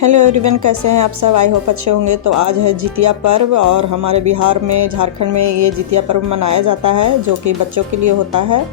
Hello everyone, कैसे हैं आप सब। आई होप अच्छे होंगे। तो आज है जितिया पर्व और हमारे बिहार में, झारखंड में ये जितिया पर्व मनाया जाता है जो कि बच्चों के लिए होता है।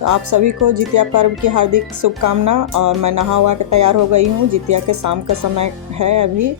तो आप सभी को जितिया पर्व की हार्दिक शुभकामना। और मैं नहा हुआ के तैयार हो गई हूँ। जितिया के शाम का समय है अभी,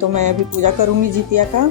तो मैं अभी पूजा करूँगी जितिया का।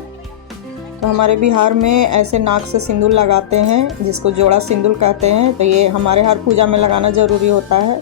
तो हमारे बिहार में ऐसे नाक से सिंदूर लगाते हैं जिसको जोड़ा सिंदूर कहते हैं। तो ये हमारे हर पूजा में लगाना ज़रूरी होता है।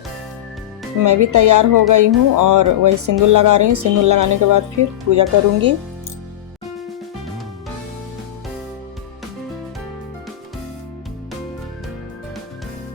मैं भी तैयार हो गई हूँ और वही सिंदूर लगा रही हूँ। सिंदूर लगाने के बाद फिर पूजा करूँगी।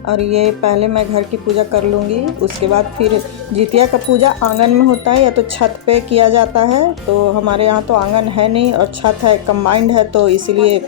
और ये पहले मैं घर की पूजा कर लूँगी, उसके बाद फिर जितिया का पूजा आंगन में होता है या तो छत पे किया जाता है। तो हमारे यहाँ तो आंगन है नहीं और छत है, कंबाइंड है, तो इसीलिए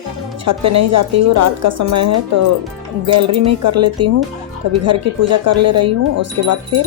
छत पे नहीं जाती हूँ। रात का समय है तो गैलरी में ही कर लेती हूँ। तो अभी घर की पूजा कर ले रही हूँ। उसके बाद फिर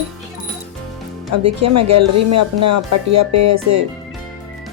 अब देखिए, मैं गैलरी में अपना पटिया पे ऐसे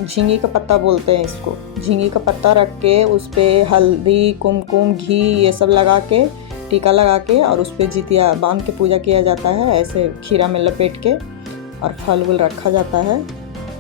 झींगी का पत्ता बोलते हैं इसको, झींगी का पत्ता रख के उस पर हल्दी, कुमकुम, घी ये सब लगा के, टीका लगा के और उस पर जितिया बांध के पूजा किया जाता है। ऐसे खीरा में लपेट के और फल वल रखा जाता है।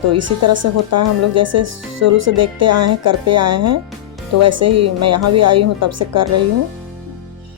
तो इसी तरह से होता है, हम लोग जैसे शुरू से देखते आए हैं, करते आए हैं, तो वैसे ही मैं यहाँ भी आई हूँ, तब से कर रही हूँ।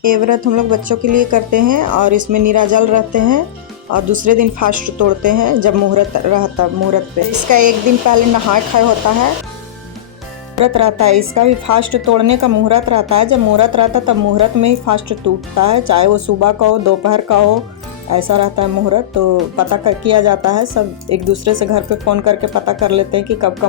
ये व्रत हम लोग बच्चों के लिए करते हैं और इसमें नीराजल रहते हैं और दूसरे दिन फास्ट तोड़ते हैं जब मुहूर्त रहता। मुहूर्त पे इसका एक दिन पहले नहाए खाए होता है, मुहूर्त रहता है। इसका भी फास्ट तोड़ने का मुहूर्त रहता है। जब मुहूर्त रहता है तब मुहूर्त में ही फास्ट टूटता है, चाहे वो सुबह का हो, दोपहर का हो, ऐसा रहता है मुहूर्त। तो पता किया जाता है, सब एक दूसरे से घर पे फ़ोन करके पता कर लेते हैं कि कब का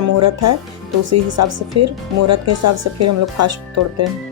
मुहूर्त है। तो उसी हिसाब से फिर मुहूर्त के हिसाब से फिर हम लोग फास्ट तोड़ते हैं।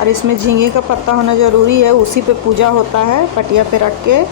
और इसमें झींगे का पत्ता होना ज़रूरी है, उसी पे पूजा होता है पटिया पे रख के।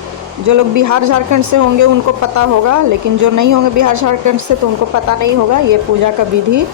जो लोग बिहार झारखंड से होंगे उनको पता होगा, लेकिन जो नहीं होंगे बिहार झारखंड से तो उनको पता नहीं होगा ये पूजा का विधि।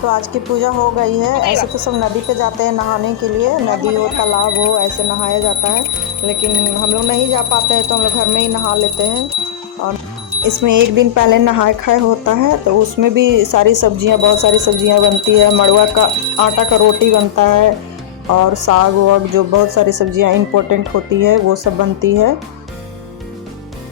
तो आज की पूजा हो गई है। ऐसे तो सब नदी पे जाते हैं नहाने के लिए, नदी हो, तालाब हो, ऐसे नहाया जाता है। लेकिन हम लोग नहीं जा पाते हैं तो हम लोग घर में ही नहा लेते हैं। और इसमें एक दिन पहले नहाए खाए होता है, तो उसमें भी सारी सब्जियां, बहुत सारी सब्जियां बनती है। मड़ुआ का आटा का रोटी बनता है और साग वाग, जो बहुत सारी सब्जियां इम्पोर्टेंट होती है वो सब बनती है।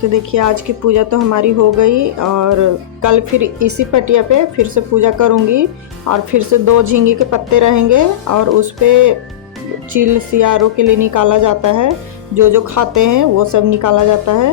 तो देखिए, आज की पूजा तो हमारी हो गई और कल फिर इसी पटिया पे फिर से पूजा करूँगी। और फिर से 2 झींगे के पत्ते रहेंगे और उस पर चील सियारों के लिए निकाला जाता है। जो जो खाते हैं वो सब निकाला जाता है।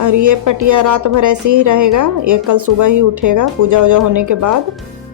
और ये पटिया रात भर ऐसे ही रहेगा। ये कल सुबह ही उठेगा पूजा वूजा होने के बाद,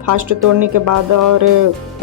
फास्ट तोड़ने के बाद। और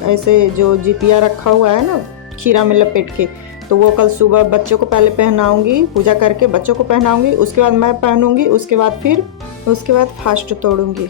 ऐसे जो जितिया रखा हुआ है ना खीरा में लपेट के, तो वो कल सुबह बच्चों को पहले पहनाऊंगी, पूजा करके बच्चों को पहनाऊंगी, उसके बाद मैं पहनूंगी, उसके बाद फास्ट तोड़ूंगी।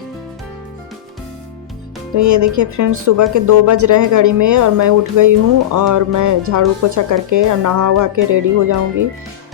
तो ये देखिए फ्रेंड्स, सुबह के 2 बज रहे घड़ी में और मैं उठ गई हूँ और मैं झाड़ू पोछा करके और नहा वहा के रेडी हो जाऊँगी।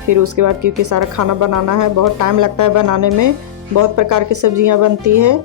फिर उसके बाद, क्योंकि सारा खाना बनाना है, बहुत टाइम लगता है बनाने में, बहुत प्रकार की सब्जियाँ बनती है।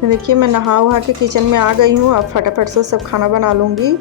तो देखिए, मैं नहा वहा के किचन में आ गई हूँ। अब फटाफट से सब खाना बना लूँगी,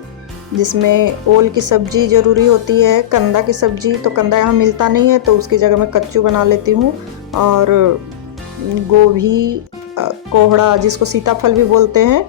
जिसमें ओल की सब्ज़ी ज़रूरी होती है, कंदा की सब्ज़ी। तो कंदा यहाँ मिलता नहीं है तो उसकी जगह मैं कच्चू बना लेती हूँ। और गोभी, कोहड़ा जिसको सीताफल भी बोलते हैं,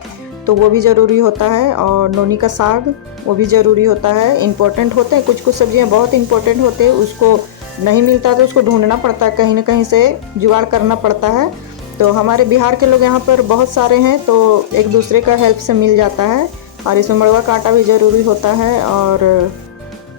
तो वो भी ज़रूरी होता है। और नोनी का साग, वो भी ज़रूरी होता है। इम्पोर्टेंट होते हैं, कुछ कुछ सब्ज़ियाँ बहुत इम्पोर्टेंट होते हैं, उसको नहीं मिलता तो उसको ढूंढना पड़ता है, कहीं ना कहीं से जुगाड़ करना पड़ता है। तो हमारे बिहार के लोग यहाँ पर बहुत सारे हैं, तो एक दूसरे का हेल्प से मिल जाता है। और इसमें मड़ुआ का आटा भी ज़रूरी होता है। और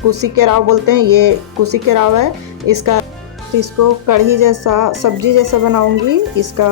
कुसी के राव बोलते हैं, ये कुसी के राव है इसका। इसको कढ़ी जैसा, सब्जी जैसा बनाऊंगी। इसका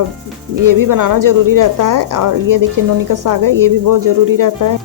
ये भी बनाना ज़रूरी रहता है। और ये देखिए नोनी का साग है, ये भी बहुत ज़रूरी रहता है।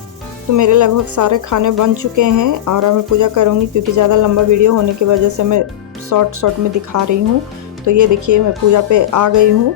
तो मेरे लगभग सारे खाने बन चुके हैं और अब मैं पूजा करूंगी, क्योंकि ज़्यादा लंबा वीडियो होने की वजह से मैं शॉर्ट में दिखा रही हूँ। तो ये देखिए, मैं पूजा पे आ गई हूँ,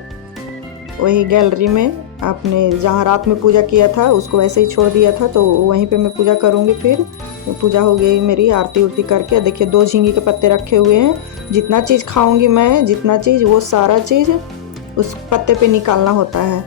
वही गैलरी में। आपने जहाँ रात में पूजा किया था उसको वैसे ही छोड़ दिया था, तो वहीं पे मैं पूजा करूँगी। फिर पूजा हो गई मेरी, आरती उरती करके। देखिए 2 झींगे के पत्ते रखे हुए हैं। जितना चीज़ खाऊंगी मैं, जितना चीज़, वो सारा चीज़ उस पत्ते पे निकालना होता है।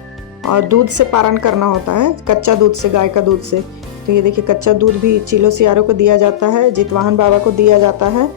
और दूध से पारण करना होता है, कच्चा दूध से, गाय का दूध से। तो ये देखिए, कच्चा दूध भी चीलो सियारों को दिया जाता है, जितवाहन बाबा को दिया जाता है।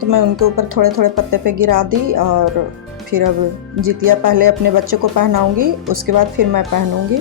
तो मैं उनके ऊपर थोड़े थोड़े पत्ते पे गिरा दी। और फिर अब जितिया पहले अपने बच्चों को पहनाऊंगी, उसके बाद फिर मैं पहनूंगी।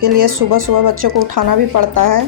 के लिए सुबह सुबह बच्चों को उठाना भी पड़ता है।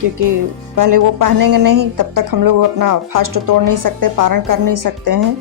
क्योंकि पहले वो पहनेंगे नहीं तब तक हम लोग अपना फास्ट तोड़ नहीं सकते, पारण कर नहीं सकते हैं।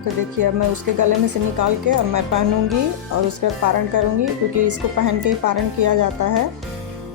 तो देखिए अब मैं उसके गले में से निकाल के और मैं पहनूंगी और उसके बाद पारण करूंगी, क्योंकि इसको पहन के ही पारण किया जाता है।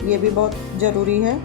ये भी बहुत ज़रूरी है।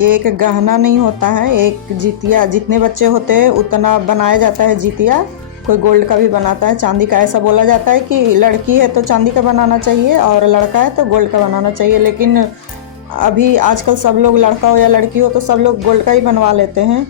ये एक गहना नहीं होता है, एक जितिया, जितने बच्चे होते हैं उतना बनाया जाता है जितिया। कोई गोल्ड का भी बनाता है, चांदी का। ऐसा बोला जाता है कि लड़की है तो चांदी का बनाना चाहिए और लड़का है तो गोल्ड का बनाना चाहिए, लेकिन अभी आजकल सब लोग, लड़का हो या लड़की हो, तो सब लोग गोल्ड का ही बनवा लेते हैं।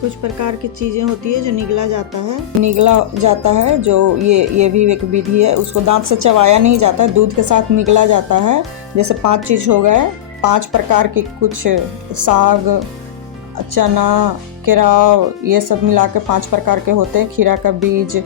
कुछ प्रकार की चीज़ें होती है जो निगला जाता है, जो ये भी एक विधि है। उसको दांत से चबाया नहीं जाता है, दूध के साथ निगला जाता है। जैसे 5 चीज़ हो गए, 5 प्रकार की, कुछ साग, चना, केराव, ये सब मिला के 5 प्रकार के होते हैं। खीरा का बीज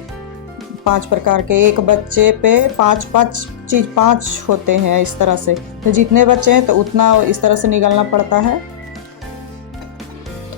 5 प्रकार के, एक बच्चे पे 5 होते हैं इस तरह से। तो जितने बच्चे हैं तो उतना इस तरह से निगलना पड़ता है।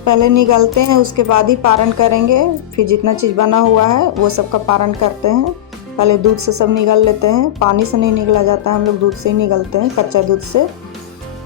पहले निगलते हैं, उसके बाद ही पारण करेंगे। फिर जितना चीज़ बना हुआ है वो सब का पारण करते हैं। पहले दूध से सब निगल लेते हैं, पानी से नहीं निगला जाता है, हम लोग दूध से ही निगलते हैं, कच्चा दूध से।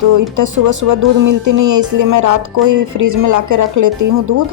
तो इतने सुबह सुबह दूध मिलती नहीं है, इसलिए मैं रात को ही फ्रिज में ला के रख लेती हूँ दूध।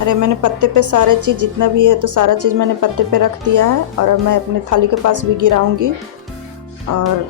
अरे मैंने पत्ते पे सारे चीज़ जितना भी है तो सारा चीज़ मैंने पत्ते पे रख दिया है, और अब मैं अपने थाली के पास भी गिराऊंगी और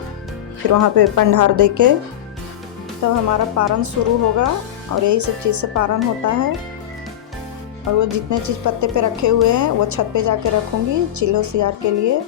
फिर वहाँ पे पंडार दे के तब हमारा पारण शुरू होगा। और यही सब चीज़ से पारण होता है। और वो जितने चीज़ पत्ते पे रखे हुए हैं वो छत पे जाके रखूँगी चिलो सियार के लिए।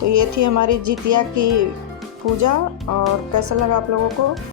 तो ये थी हमारी जितिया की पूजा। और कैसा लगा आप लोगों को?